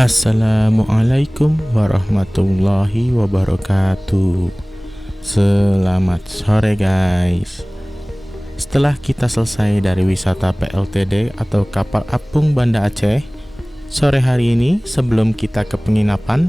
Assalamualaikum warahmatullahi wabarakatuh. Selamat sore guys. Setelah kita selesai dari wisata PLTD atau kapal apung Banda Aceh, sore hari ini sebelum kita ke penginapan,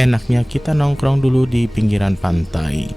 enaknya kita nongkrong dulu di pinggiran pantai.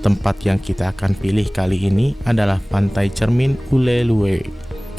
Tempat yang kita akan pilih kali ini adalah Pantai Cermin Ulelue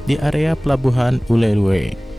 di area pelabuhan Ulelue.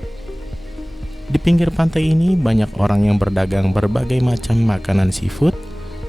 Di pinggir pantai ini banyak orang yang berdagang berbagai macam makanan seafood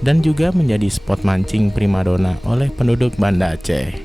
dan juga menjadi spot mancing primadona oleh penduduk Banda Aceh.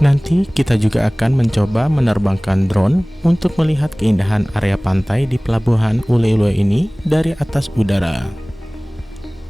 Nanti kita juga akan mencoba menerbangkan drone untuk melihat keindahan area pantai di pelabuhan Ulelue ini dari atas udara.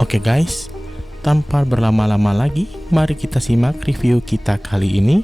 Oke guys, tanpa berlama-lama lagi, mari kita simak review kita kali ini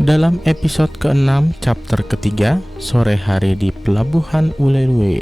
dalam episode ke-6 chapter ketiga sore hari di pelabuhan Ulelue.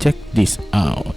Check this out.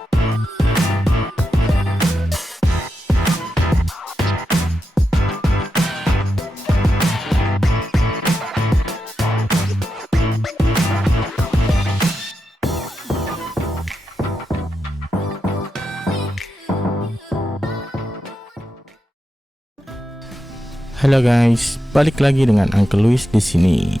Halo guys, balik lagi dengan Uncle Luis di sini.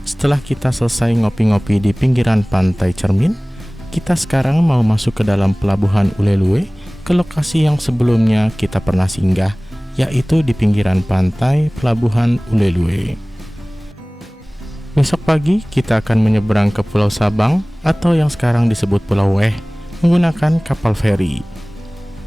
Setelah kita selesai ngopi-ngopi di pinggiran Pantai Cermin, kita sekarang mau masuk ke dalam pelabuhan Ulelue, ke lokasi yang sebelumnya kita pernah singgah, yaitu di pinggiran pantai pelabuhan Ulelue. Besok pagi kita akan menyeberang ke Pulau Sabang atau yang sekarang disebut Pulau Weh menggunakan kapal feri.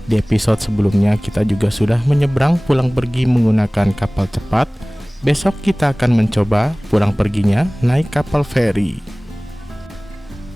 Di episode sebelumnya kita juga sudah menyeberang pulang pergi menggunakan kapal cepat. Besok kita akan mencoba pulang perginya naik kapal feri.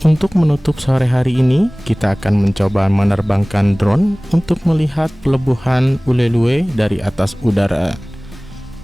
Untuk menutup sore hari ini, kita akan mencoba menerbangkan drone untuk melihat pelabuhan Ulelue dari atas udara.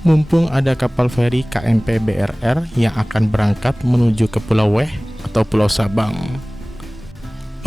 Mumpung ada kapal feri KMP BRR yang akan berangkat menuju ke Pulau Weh atau Pulau Sabang.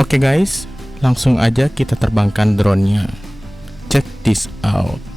Oke guys, langsung aja kita terbangkan drone-nya. Check this out.